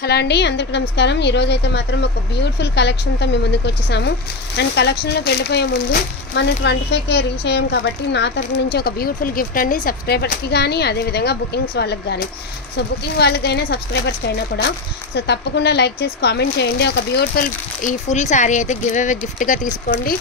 Hello అండి, అందరికీ నమస్కారం. ఈరోజు అయితే మాత్రం ఒక బ్యూటిఫుల్ కలెక్షన్తో మేము ముందుకు వచ్చేసాము. అండ్ కలెక్షన్లోకి వెళ్ళిపోయే ముందు మనం 25K రీచ్ అయ్యాం కాబట్టి నా తరఫు నుంచి ఒక బ్యూటిఫుల్ గిఫ్ట్ అండి, సబ్స్క్రైబర్స్కి కానీ అదేవిధంగా బుకింగ్స్ వాళ్ళకి కానీ. సో బుకింగ్ వాళ్ళకైనా సబ్స్క్రైబర్స్కి అయినా కూడా సో తప్పకుండా లైక్ చేసి కామెంట్ చేయండి. ఒక బ్యూటిఫుల్ ఈ ఫుల్ శారీ అయితే గివ్ అవే గిఫ్ట్గా తీసుకోండి.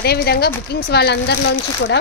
అదేవిధంగా బుకింగ్స్ వాళ్ళందరిలోంచి కూడా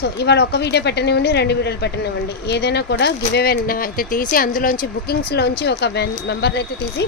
సో ఇవాళ ఒక వీడియో పెట్టనివ్వండి, 2 వీడియోలు పెట్టనివ్వండి, ఏదైనా కూడా గివ్ అవే అయితే తీసి అందులోంచి బుకింగ్స్లోంచి ఒక మెంబర్ని అయితే తీసి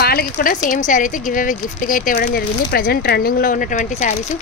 వాళ్ళకి కూడా సేమ్ శారీ అయితే గివ్ అవే గిఫ్ట్గా అయితే ఇవ్వడం జరిగింది. ప్రజెంట్ ట్రెండింగ్లో ఉన్నటువంటి శారీస్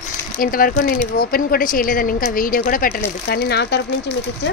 ఇంతవరకు నేను ఓపెన్ కూడా చేయలేదండి, ఇంకా వీడియో కూడా పెట్టలేదు. కానీ నా తరపు నుంచి మీకు ఇచ్చే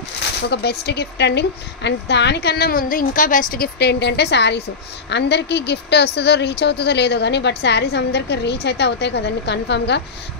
ఒక బెస్ట్ గిఫ్ట్ అండి. అండ్ దానికన్నా ముందు ఇంకా బెస్ట్ గిఫ్ట్ ఏంటంటే శారీస్. అందరికీ గిఫ్ట్ వస్తుందో రీచ్ అవుతుందో లేదో కానీ బట్ శారీస్ అందరికీ రీచ్ అయితే అవుతాయి కదండి కన్ఫామ్గా.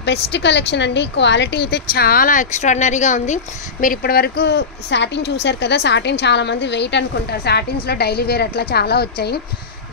బెస్ట్ కలెక్షన్ అండి, క్వాలిటీ అయితే చాలా ఎక్స్ట్రాడినరీగా ఉంది. మీరు ఇప్పటివరకు సాటిన్ చూసారు కదా, సాటిన్ చాలామంది వెయిట్ అనుకుంటారు, సాటిన్స్లో డైలీ వేర్ అట్లా చాలా వచ్చాయి.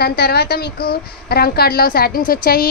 దాని తర్వాత మీకు రంకాడ్లో సాటిన్స్ వచ్చాయి,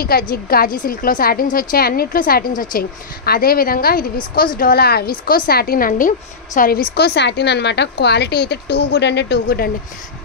గాజీ సిల్క్లో సాటిన్స్ వచ్చాయి, అన్నిట్లో సాటిన్స్ వచ్చాయి. అదేవిధంగా ఇది విస్కోస్ సాటిన్ అండి, విస్కోస్ సాటిన్ అనమాట. క్వాలిటీ అయితే టూ గుడ్ అండి,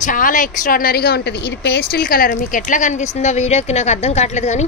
చాలా ఎక్స్ట్రాడినరీగా ఉంటుంది. ఇది పేస్టల్ కలర్, మీకు ఎట్లా కనిపిస్తుందో వీడియోకి నాకు అర్థం కావట్లేదు కానీ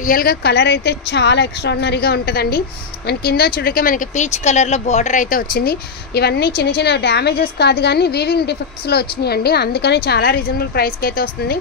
రియల్గా కలర్ అయితే చాలా ఎక్స్ట్రాడినరీగా ఉంటుందండి. అండ్ కింద వచ్చేటికే మనకి పీచ్ కలర్లో బార్డర్ అయితే వచ్చింది. ఇవన్నీ చిన్న చిన్న డ్యామేజెస్ కాదు కానీ వీవింగ్ డిఫెక్ట్స్లో వచ్చినాయి అండి, అందుకనే చాలా రీజనబుల్ ప్రైస్కి అయితే వస్తుంది.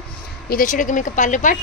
ఇది వచ్చేటికి మీకు పళ్ళు పాట్.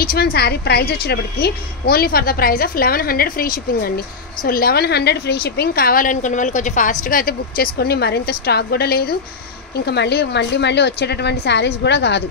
ఈచ్ వన్ శారీ ప్రైస్ వచ్చేటప్పటికి only for the price of 1100 free shipping అండి. So 1100 free shipping. కావాలనుకున్న వాళ్ళు కొంచెం ఫాస్ట్గా అయితే బుక్ చేసుకోండి, మరింత స్టాక్ కూడా లేదు, ఇంకా మళ్ళీ వచ్చేటటువంటి శారీస్ కూడా కాదు.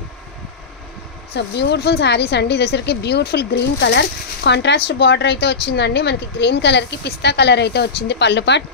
సో బ్యూటిఫుల్ శారీస్ అండి. ఇది వచ్చరికి beautiful green colour contrast border అయితే వచ్చిందండి. మనకి గ్రీన్ కలర్కి పిస్తా కలర్ అయితే వచ్చింది పళ్ళు పాట్.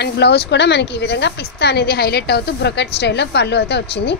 అండ్ బ్లౌజ్ కూడా మనకి ఈ విధంగా పిస్తా అనేది హైలైట్ అవుతూ బ్రొకెట్ స్టైల్లో పళ్ళు అయితే వచ్చింది.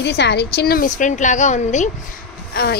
ఇది శారీ చిన్న మిస్ప్రింట్ లాగా ఉంది.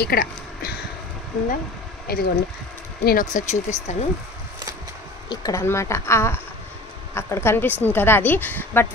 ఇక్కడ ఉందా, ఇదిగోండి నేను ఒకసారి చూపిస్తాను. ఇక్కడ అనమాట అక్కడ కనిపిస్తుంది కదా అది, బట్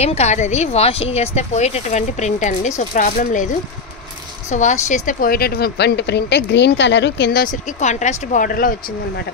ఏం కాదు, అది వాష్ చేస్తే పోయేటటువంటి ప్రింట్ అండి. సో ప్రాబ్లం లేదు. సో వాష్ చేస్తే పోయేటటువంటి ప్రింటే. గ్రీన్ కలరు కింద వచ్చరికి కాంట్రాస్ట్ బార్డర్లో వచ్చిందనమాట.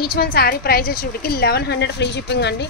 ఈచ్ వన్ శారీ ప్రైస్ వచ్చేటికి 1100 ఫ్రీ షిప్పింగ్ అండి.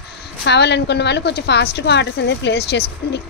కావాలనుకున్న వాళ్ళు కొంచెం ఫాస్ట్గా ఆర్డర్స్ అనేది ప్లేస్ చేసుకోండి.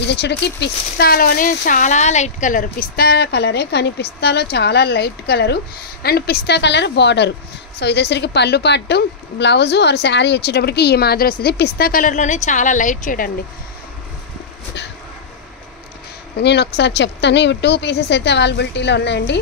ఇది వచ్చేటికి పిస్తాలోనే చాలా లైట్ కలర్, పిస్తా కలరే కానీ పిస్తాలో చాలా light colour and pista colour border. So ఇది వచ్చరికి పళ్ళు పాటు, బ్లౌజు ఆర్ శారీ వచ్చేటప్పటికి ఈ మాదిరి వస్తుంది. పిస్తా కలర్లోనే చాలా లైట్ షేడ్ అండి. నేను ఒకసారి చెప్తాను, ఇవి 2 పీసెస్ అయితే అవైలబిలిటీలో ఉన్నాయండి.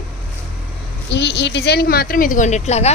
ఈ డిజైన్కి మాత్రం ఇదిగోండి ఇట్లాగా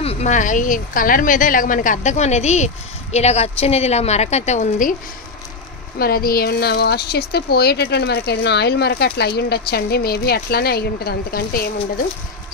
ఈ కలర్ మీద ఇలాగ మనకి అద్దకం అనేది ఇలాగ అచ్చు అనేది ఇలా మరక అయితే ఉంది. మరి అది ఏమన్నా వాష్ చేస్తే పోయేటటువంటి మనకి ఏదైనా ఆయిల్ మరక అట్లా అయ్యి ఉండొచ్చండి, మేబీ అట్లానే అయ్యి ఉంటుంది, అంతకంటే ఏముండదు.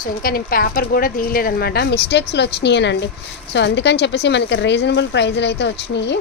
సో ఇంకా నేను పేపర్ కూడా తీయలేదనమాట, మిస్టేక్స్లో వచ్చినాయనండి. సో అందుకని చెప్పేసి మనకి రీజనబుల్ ప్రైజ్లు అయితే వచ్చినాయి.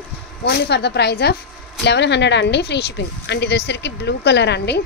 Only for the price of 1100 అండి, ఫ్రీ షిప్పింగ్. అండ్ ఇది వచ్చేసరికి బ్లూ కలర్ అండి.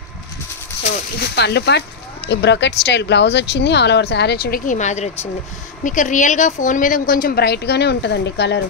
సో ఇది పళ్ళు పాట్, ఈ బ్రొకెట్ స్టైల్ బ్లౌజ్ వచ్చింది. ఆల్ ఓవర్ శారీ వచ్చేటికి ఈ మాదిరి వచ్చింది. మీకు రియల్గా ఫోన్ మీద ఇంకొంచెం బ్రైట్గానే ఉంటుందండి కలరు.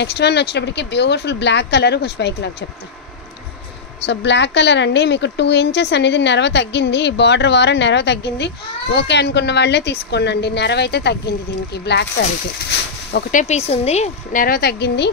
నెక్స్ట్ వన్ వచ్చేటప్పటికి బ్యూటిఫుల్ బ్లాక్ కలర్, కొంచెం పైకి లాగా చెప్తా. సో బ్లాక్ కలర్ అండి, మీకు 2 ఇంచెస్ అనేది నెరవ తగ్గింది, బార్డర్ వారం నెరవ తగ్గింది. ఓకే అనుకున్న వాళ్ళే తీసుకోండి, నెరవ అయితే తగ్గింది దీనికి. బ్లాక్ శారీకి ఒకటే పీస్ ఉంది, నెరవ తగ్గింది.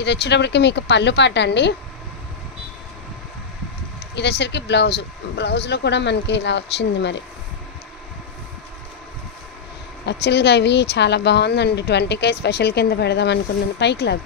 ఇది వచ్చేటప్పటికి మీకు పళ్ళు పాట అండి. ఇది వచ్చరికి బ్లౌజ్లో కూడా మనకి ఇలా వచ్చింది. మరి యాక్చువల్గా ఇవి చాలా బాగుందండి. 20K స్పెషల్ కింద పెడదాం అనుకున్నాను, పైకి లాగా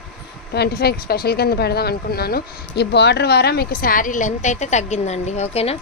25 స్పెషల్ కింద పెడదాం అనుకున్నాను. ఈ బార్డర్ ద్వారా మీకు శారీ లెంత్ అయితే తగ్గిందండి, ఓకేనా.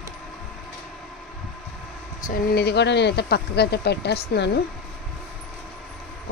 సో ఇది కూడా నేనైతే పక్కగా అయితే పెట్టేస్తున్నాను.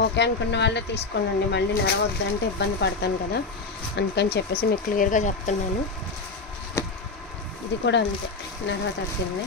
ఓకే అనుకున్న వాళ్ళే తీసుకోండి, మళ్ళీ నెరవద్దంటే ఇబ్బంది పడతాను కదా, అందుకని చెప్పేసి మీకు క్లియర్గా చెప్తున్నాను. ఇది కూడా అంతే, నెరవ తగ్గింది.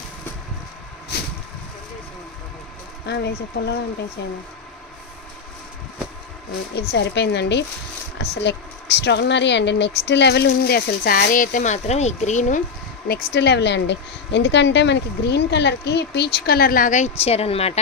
వేసే పొల్లగా ఉంటాయి సేమ్. ఇది సరిపోయిందండి. అసలు ఎక్స్ట్రాడినరీ అండి, నెక్స్ట్ లెవెల్ ఉంది అసలు శారీ అయితే మాత్రం. ఈ గ్రీను నెక్స్ట్ లెవెల్ అండి, ఎందుకంటే మనకి గ్రీన్ కలర్కి పీచ్ కలర్ లాగా ఇచ్చారనమాట.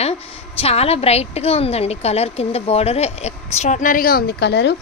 చాలా బ్రైట్గా ఉందండి కలర్, కింద బార్డర్ ఎక్స్ట్రాడినరీగా ఉంది కలరు.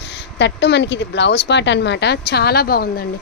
తట్టు మనకి ఇది బ్లౌజ్ పార్ట్ అనమాట, చాలా బాగుందండి.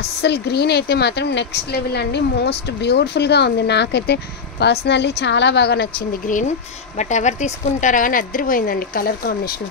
అస్సలు గ్రీన్ అయితే మాత్రం నెక్స్ట్ లెవెల్ అండి, మోస్ట్ బ్యూటిఫుల్గా ఉంది. నాకైతే పర్సనల్లీ చాలా బాగా నచ్చింది గ్రీన్. బట్ ఎవరు తీసుకుంటారా కానీ అద్దరిపోయిందండి కలర్ కాంబినేషన్.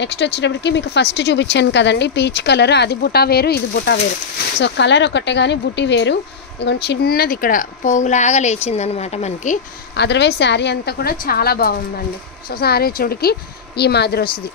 నెక్స్ట్ వచ్చేటప్పటికి మీకు ఫస్ట్ చూపించాను కదండి పీచ్ కలర్, అది బుటా వేరు, ఇది బుటా వేరు. సో కలర్ ఒకటే కానీ బుట్టి వేరు. ఇదిగోండి చిన్నది ఇక్కడ పోగులాగా లేచిందనమాట మనకి. అదర్వైజ్ శారీ అంతా కూడా చాలా బాగుందండి. సో శారీ వచ్చేటికి ఈ మాదిరి వస్తుంది.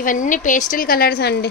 ఇవన్నీ పేస్టల్ కలర్స్ అండి.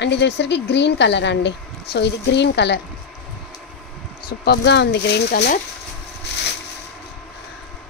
అండ్ ఇది వచ్చేసరికి గ్రీన్ కలర్ అండి. సో ఇది గ్రీన్ కలర్ సూపర్గా ఉంది, గ్రీన్ కలర్.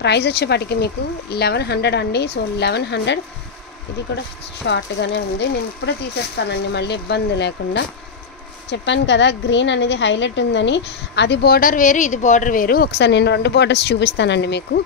ప్రైస్ వచ్చేపాటికి మీకు 1100 అండి. సో 1100. ఇది కూడా షార్ట్గానే ఉంది. నేను ఇప్పుడే తీసేస్తానండి మళ్ళీ ఇబ్బంది లేకుండా. చెప్పాను కదా గ్రీన్ అనేది హైలైట్ ఉందని. అది బోర్డర్ వేరు, ఇది బోర్డర్ వేరు. ఒకసారి నేను 2 బోర్డర్స్ చూపిస్తానండి మీకు.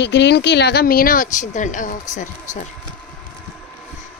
ఈ గ్రీన్కి ఇలాగా మీనా వచ్చిందండి. ఒకసారి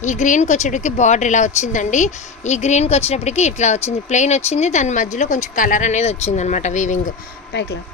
ఈ గ్రీన్కి వచ్చేటప్పటికి బార్డర్ ఇలా వచ్చిందండి. ఈ గ్రీన్కి వచ్చినప్పటికి ఇట్లా వచ్చింది, ప్లెయిన్ వచ్చింది. దాని మధ్యలో కొంచెం కలర్ అనేది వచ్చిందనమాట, వీవింగ్ పైకిలా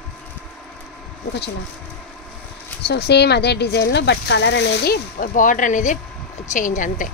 ఇంకొచ్చేలా. సో సేమ్ అదే డిజైన్లో బట్ కలర్ అనేది బార్డర్ అనేది చేంజ్ అంతే.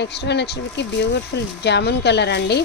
నెక్స్ట్ వన్ వచ్చేటికి బ్యూటిఫుల్ జామున్ కలర్ అండి.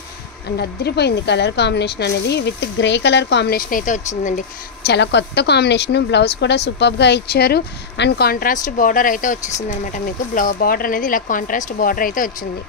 అండ్ అదిరిపోయింది కలర్ కాంబినేషన్ అనేది. విత్ గ్రే కలర్ కాంబినేషన్ అయితే వచ్చిందండి. చాలా కొత్త కాంబినేషన్. బ్లౌజ్ కూడా సూపర్గా ఇచ్చారు. అండ్ కాంట్రాస్ట్ బార్డర్ అయితే వచ్చేసింది అనమాట మీకు. బార్డర్ అనేది ఇలా కాంట్రాస్ట్ బార్డర్ అయితే వచ్చింది.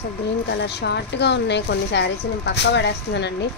సో గ్రీన్ కలర్ షార్ట్గా ఉన్నాయి కొన్ని శారీస్. నేను పక్క పడేస్తున్నానండి.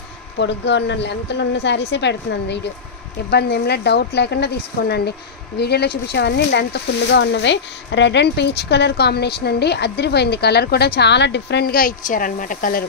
పొడుగ్గా ఉన్న లెంత్లో ఉన్న శారీసే పెడుతున్నాను వీడియో. ఇబ్బంది ఏం లేదు, డౌట్ లేకుండా తీసుకోండి. వీడియోలో చూపించేవన్నీ లెంత్ ఫుల్గా ఉన్నవే. Red and peach colour combination అండి. అదిరిపోయింది. కలర్ కూడా చాలా డిఫరెంట్గా ఇచ్చారనమాట. Colour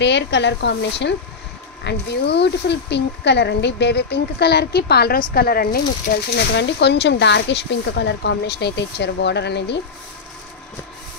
rare colour combination. And beautiful pink colour అండి. బేబీ పింక్ కలర్కి పాలరోస్ కలర్ అండి. మీకు తెలిసినటువంటి కొంచెం డార్కిష్ పింక్ కలర్ కాంబినేషన్ అయితే ఇచ్చారు బార్డర్ అనేది.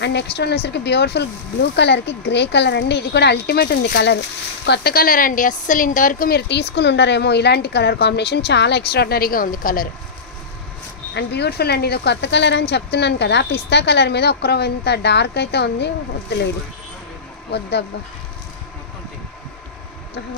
అండ్ నెక్స్ట్ వన్ వచ్చేసరికి బ్యూటిఫుల్ బ్లూ కలర్కి గ్రే కలర్ అండి. ఇది కూడా అల్టిమేట్ ఉంది కలర్. కొత్త కలర్ అండి. అస్సలు ఇంతవరకు మీరు తీసుకుని ఉండరేమో ఇలాంటి కలర్ కాంబినేషన్. చాలా ఎక్స్ట్రాడినరీగా ఉంది కలర్. అండ్ బ్యూటిఫుల్ అండి. ఇది కొత్త కలర్ అని చెప్తున్నాను కదా. పిస్తా కలర్ మీద ఒక్కరో ఎంత డార్క్ అయితే ఉంది. వద్దులేదు, వద్దబ్బా,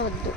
వద్దు.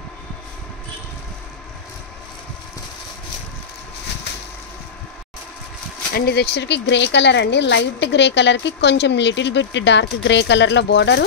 అండ్ ఇది వచ్చేసరికి గ్రే కలర్ అండి. లైట్ గ్రే కలర్కి కొంచెం లిటిల్ బిట్ డార్క్ గ్రే కలర్లో బార్డరు.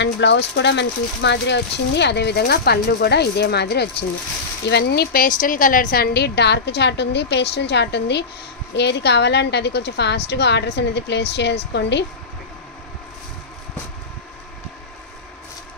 అండ్ బ్లౌజ్ కూడా మనకి వీక్ మాదిరి వచ్చింది. అదేవిధంగా పళ్ళు కూడా ఇదే మాదిరి వచ్చింది. ఇవన్నీ పేస్టల్ కలర్స్ అండి. డార్క్ చార్ట్ ఉంది, పేస్టల్ చార్ట్ ఉంది. ఏది కావాలంటే అది కొంచెం ఫాస్ట్గా ఆర్డర్స్ అనేది ప్లేస్ చేసుకోండి.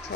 సో